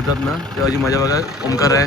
येतात ना तेव्हाची मजा बघा. ओमकार आहे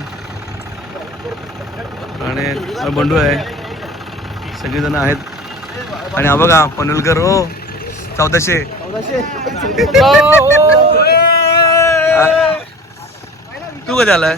आणि बंडू आहे, सगळेजण आहेत. आणि हा बघा पनवेलकर हो 1400. तू कधी आलाय?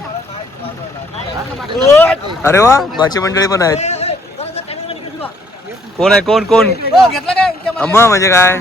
अरे वा, बाची मंडळी पण आहेत. कोण आहे? कोण कोण? अम्मा म्हणजे काय?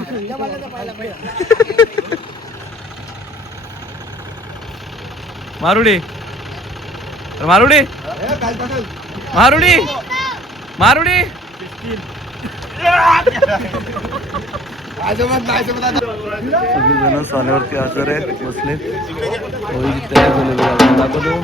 मारुडी मारुडी मारुडी मारुडी. सगळीजण सोन्यावरती हजर आहेत, बसलेत. होळीची तयारी झालेली आहे. दाखवतो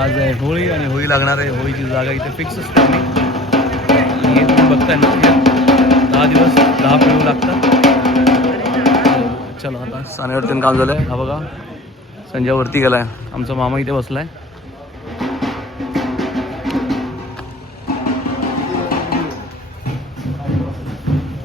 आज आहे होळी आणि होळी लागणार आहे. होळीची जागा इथे फिक्स असते. हे तुम्ही बघताय ना, 10 दिवस 10 पेरू लागतात. चलो आता सोन्यावरती काम झालंय. हा बघा संजय वरती गेलाय, आमचा मामा इथे बसलाय.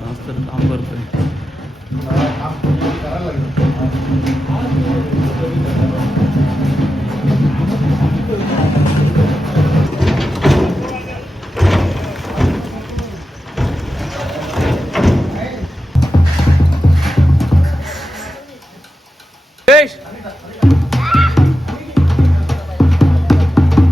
आज तर काम करतोय.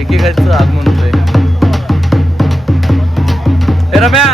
एकेकाचं आगमन होतंय. ए रम्या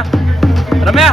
रम्या,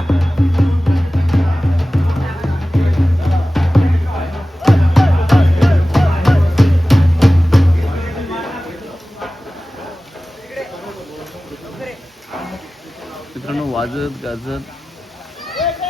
मित्रांनो वाजत गाजत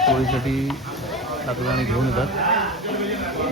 होळीसाठी लाकडाने घेऊन येतात.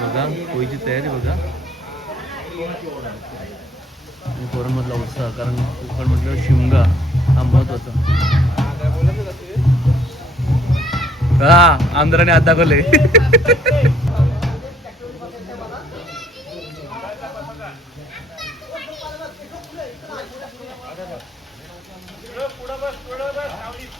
बघा होळीची तयारी बघा. आणि कोकणमधला उत्साह, कारण कोकण म्हटलं शिमगा हा महत्वाचा. हा आंध्राने हात दाखवले.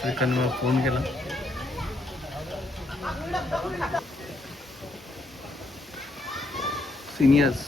श्रीकांत मला फोन केला. सिनियर्स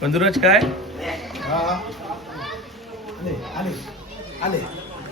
पंधुराज काय आले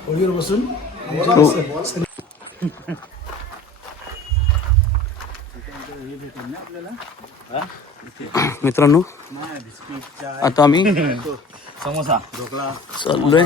होळीवर बसून मित्रांनो आता आम्ही समोसा चाललोय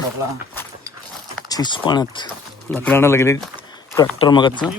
चिसपाण्यात. लाकडांना लागले ट्रॅक्टर मगाचं.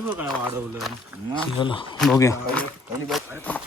चला बघूया.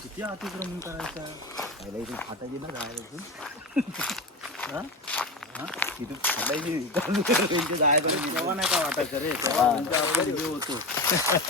किती अतिक्रमण करायचं फाटायची ना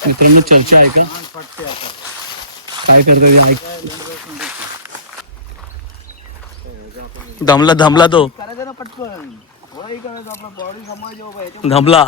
मित्रांनो चर्चा आहे का? काय करता ऐक. दमला तो दमला.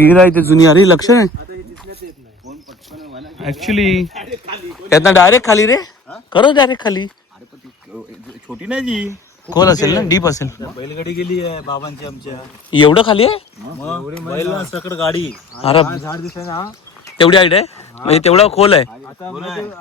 इथे जुनी अरे लक्ष नाही ऍक्च्युली. यातनं डायरेक्ट खाली रे, खरंच डायरेक्ट खाली. छोटी नाही जी, खोल असेल ना, डीप असेल. बैलगाडी गेली आहे बाबांची आमच्या. एवढं खाली आहे बैल सकड गाडी. अरे झाड दिसतंय ना, तेवढी हाईट आहे म्हणजे तेवढा खोल आहे.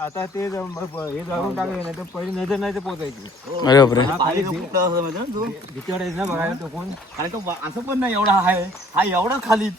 आता ते हे जाळून टाकले नाही तर पहिली नजर नाही तर पोहोचायची. अरे बापरे. भीती वाटायची ना बघायला तो कोण. आणि तो असं पण नाही एवढा आहे, हा एवढा खाली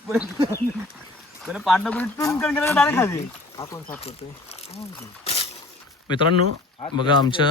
पांढरा टून गेला डायरेक्ट खाली. हा कोण साफ करतोय? मित्रांनो बघा आमच्या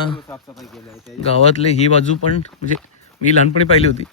गावातले ही बाजू पण म्हणजे मी लहानपणी पाहिली होती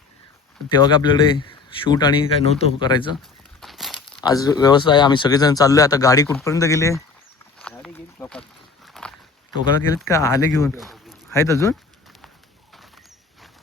तेव्हा काय आपल्याकडे शूट आणि काय नव्हतं करायचं. आज व्यवस्था आहे, आम्ही सगळेजण चाललोय. आता गाडी कुठपर्यंत गेली आहे? टोकाला गेलेत का? आले घेऊन आहेत अजून?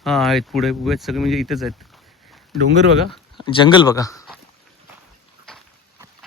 हां आहेत पुढे उभे आहेत सगळे, म्हणजे इथेच आहेत. डोंगर बघा, जंगल बघा,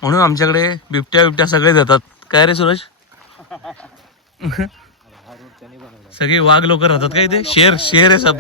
म्हणून आमच्याकडे बिबट्या सगळे जातात. काय रे सूरज? सगळे वाघ लोक राहतात काय ते? शेर आहे सब.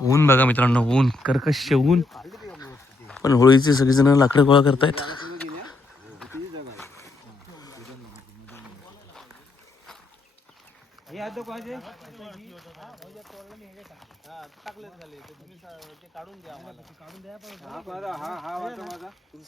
ऊन बघा मित्रांनो, ऊन, कर्कश ऊन. पण होळीचे सगळेजण लाकडं गोळा करतायत.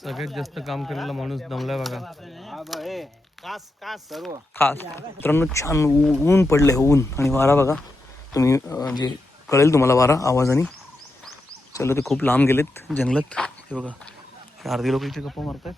सगळ्यात जास्त काम केलेला माणूस दमलाय बघा. खास मित्रांनो, छान ऊन पडलंय, ऊन आणि वारा बघा. तुम्ही म्हणजे कळेल तुम्हाला वारा आवाजाने. चला ते खूप लांब गेलेत जंगलात. हे बघा, अर्धी लोक इथे गप्पा मारतायत.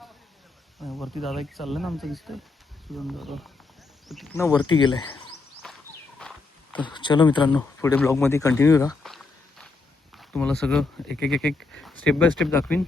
वरती दादा एक चाललं ना आमचं, दिसतंय सुगंध दादा, तिथनं वरती गेलाय. तर चलो मित्रांनो, पुढे ब्लॉगमध्ये कंटिन्यू राहा. तुम्हाला सगळं एक एक स्टेप बाय स्टेप दाखवीन.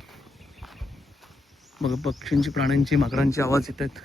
बघा, पक्ष्यांची, प्राण्यांची, माकडांचे आवाज येत आहेत.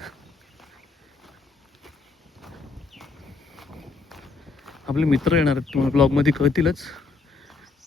आपले मित्र येणार आहेत, तुम्हाला ब्लॉगमध्ये कळतीलच.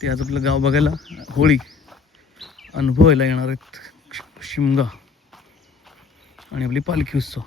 ते आज आपलं गाव बघायला, होळी अनुभवायला येणार आहेत. शिमगा आणि आपली पालखी उत्सव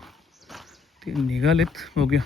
ते निघालेत. बघूया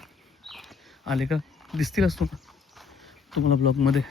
आले का, दिसतील असतो का तुम्हाला ब्लॉगमध्ये.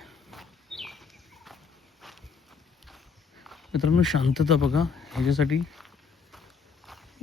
मित्रांनो, शांतता बघा, ह्याच्यासाठी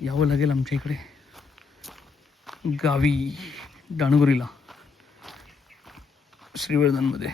यावं लागेल आमच्या इकडे गावी, डाणगुरीला, श्रीवर्धनमध्ये.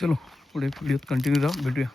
चलो पुढे व्हिडिओत कंटिन्यू राहा, भेटूया.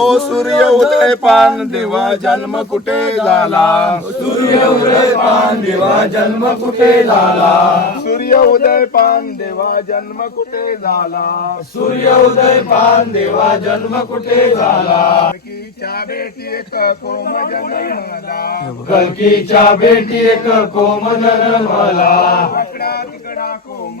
सूर्य उदय पान देवा जन्म कुठे झाला सूर्य उदय पान देवा जन्म कुठे झाला सूर्य उदय पान देवा जन्म कुठे झाला सूर्य उदय पान देवा जन्म कुठे झाला कल्कीच्या बेटी एक कोम जन्मला कल्कीच्या बेटी एक कोम जन्मला वाकडा तिकडा कोम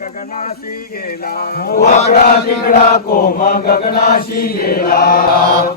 गगनाशी गेला वाकडा तिकडा कोम गगनाशी गेला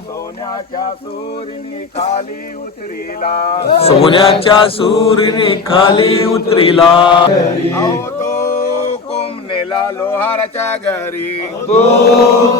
सोन्याच्या सूरीने खाली उतरीला सोन्याच्या सूरीने खाली उतरीला अहो तो कोम नेला लोहाराच्या घरी तो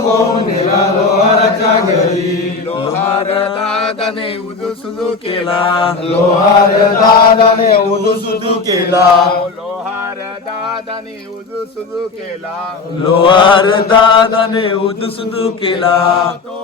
कोण नेला लोहाराच्या घरी लोहार दादाने उदुसुदू केला लोहार दादाने उदुसुदू केला लोहार दादाने उदुसुदू केला लोहार दादाने उदुसुदू केला तो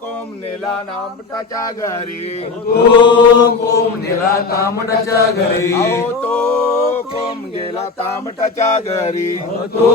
कोम नेला नामटाच्या घरी तो कोम नेला तांबटाच्या घरी अहो तो कोम गेला तांबटाच्या घरी तो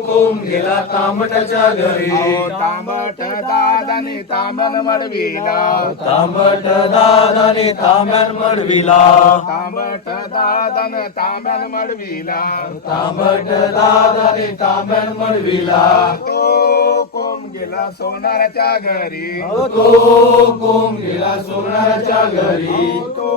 कोम गेला तांबटाच्या घरी अहो तांबट दादाने तांबन मडविला तांबट दादाने तांब्यान मडविला तांबट दादाने तांब्यान मडविला तांबट दादाने तांब्यान मडविला तो कोम गेला सोनाराच्या घरी तो कोम गेला सोनाराच्या घरी तो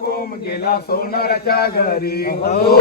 कोम गेला सोनाराच्या घरी तो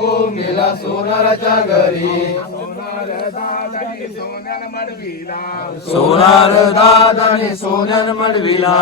कोम गेला सोनाराच्या घरी सोनार दादाने सोन्यान मडविला सोनार दादाने सोन्यान मडविला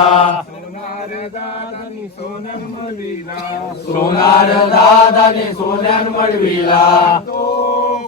सोनार दादाने सोन्यान मडविला सोनार दादाने सोन्यान मडविला तो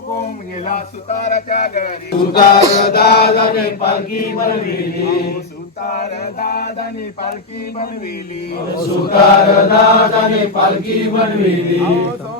कोम गेला सुताराच्या घरी सुतार दादाने पालखी बनविली सुतार दादाने पालखी बनविली सुतार दादाने पालखी बनविली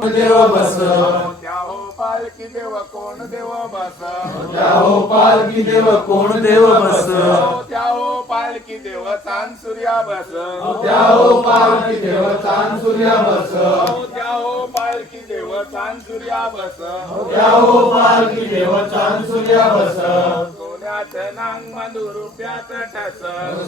देव बस त्या हो पालखी देव कोण देव बस त्या हो पालखी देव कोण देव बस त्या हो पालखी देव चांद सूर्या बस त्या हो पालखी देव चांद सूर्या बस त्या हो पालखी देव चांद सूर्या बस त्या हो पालखी देव चांद सूर्या बस सोन्याचं नांग बांधू रुपयाचं ठस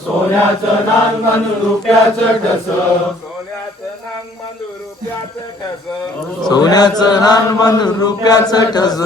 सोन्याचं नांग बांधून रुपयाचं ठस सोन्याचं नांग बांधू रुपयाचं ठस सोन्याचं नांग बांधून रुपयाचं ठस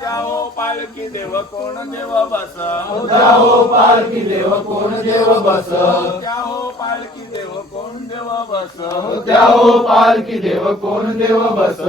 त्या हो पालखी देव कोण देव बस त्या हो पालखी देव कोण देव बस त्या हो पालखी देव कोण देव बस त्या हो पालखी देव कोण देव बस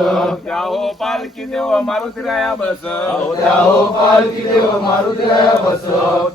त्या हो पालखी देव मारुतीराया बस त्या हो पालखी देव मारुतीराया बस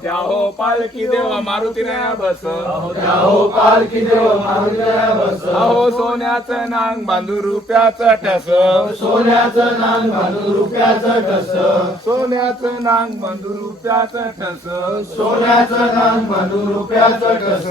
त्या हो पालखी देव मारुतीराया बस त्या हो पालखी देव मारुतीराया बस अहो सोन्याचं नांग बांधू रुपयाचं ठस सोन्याचं नांग बांधून रुपयाचं ठस सोन्याचं नांग बांधू रुपयाचं ठस सोन्याचं नांग बांधून रुपयाचं ठस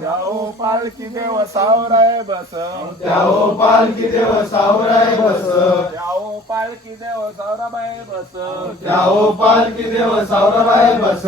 त्या हो पालखी देव सावराय बस त्या हो पालखी देव सावराय बस त्या हो पालखी देव सावराबाई बस त्या हो पालखी देव सावराबाई बस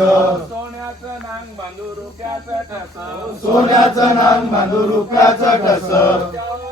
सोन्याचं नांग बांधू रुपयाचं ठस सोन्याचं नांग बांधून रुपयाचं ठस त्या हो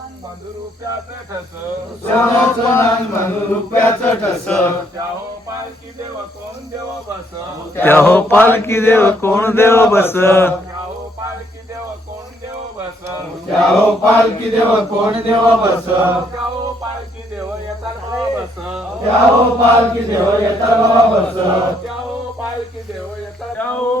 बांधू रुपयाचं ठस सोन्याचं नांग बांधून रुपयाचं ठस त्या हो पालखी देव कोण देव बस त्या हो पालखी देव कोण देव बस त्या हो पालखी देव कोण देव बस त्या हो पालखी देव कोण देव बस त्या हो पालखी देव येतात बस त्या हो पालखी देव येता बाबा बस त्या हो पालखी देव येतात त्या हो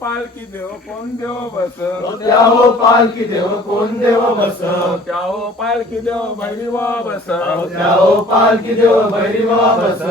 पालखी देव कोण देव बस त्या हो पालखी देव कोण देव बस त्या हो पालखी देव भैरी बाबा बस त्या हो पालखी देव भैरी बाबा बस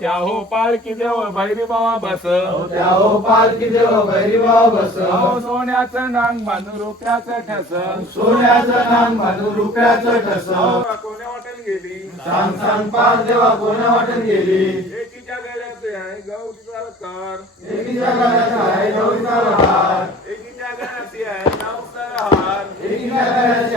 त्या हो पालखी देव भैरी बाबा बस त्या हो पालखी देव भैरी बाबा बस अहो सोन्याचं नांग बांधून रुपयाचं ठस सोन्याचं नांग बांधून रुपयाचं ठस कोण्या वाटेल गेली सांग सांग पार देवा कोण्या वाटेल गेली एकीच्या गळ्याचे आहे गौरीचा हार एकीच्या गळ्याचा आहे गौरीचा हार एकीच्या गळ्याची आहे नावचा हार एकीच्या गळ्याची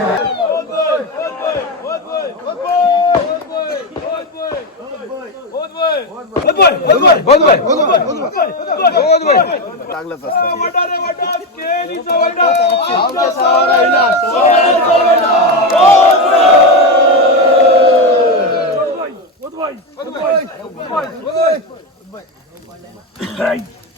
आहे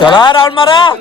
चला राऊंड मारा.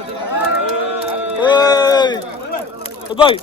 गुड बाय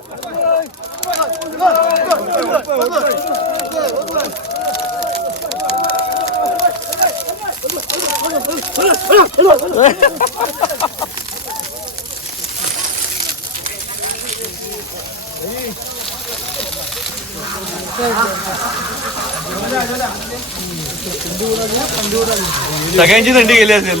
सगळ्यांची थंडी गेली असेल.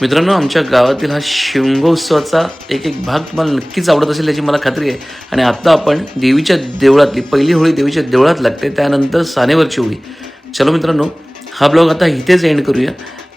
मित्रांनो, आमच्या गावातील हा शिमगोत्सवाचा एक भाग तुम्हाला नक्कीच आवडत असेल याची मला खात्री आहे. आणि आता आपण देवीच्या देवळातली पहिली होळी देवीच्या देवळात लागते, त्यानंतर सानेवरची होळी. चलो मित्रांनो, हा ब्लॉग आता इथेच एंड करूया.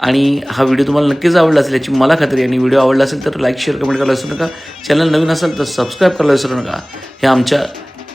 आणि हा व्हिडिओ तुम्हाला नक्कीच आवडला असेल याची मला खात्री आहे. आणि व्हिडिओ आवडला असेल तर लाईक शेअर कमेंट करायला विसरू नका. चॅनल नवीन असेल तर सबस्क्राईब करायला विसरू नका. हे आमच्या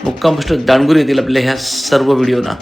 मुक्काम पोस्ट दांडगुरी येतील आपल्या ह्या सर्व व्हिडिओना.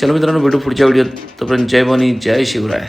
चलो मित्रांनो, भेटू पुढच्या व्हिडिओत. तोपर्यंत जय भवानी, जय शिवराय.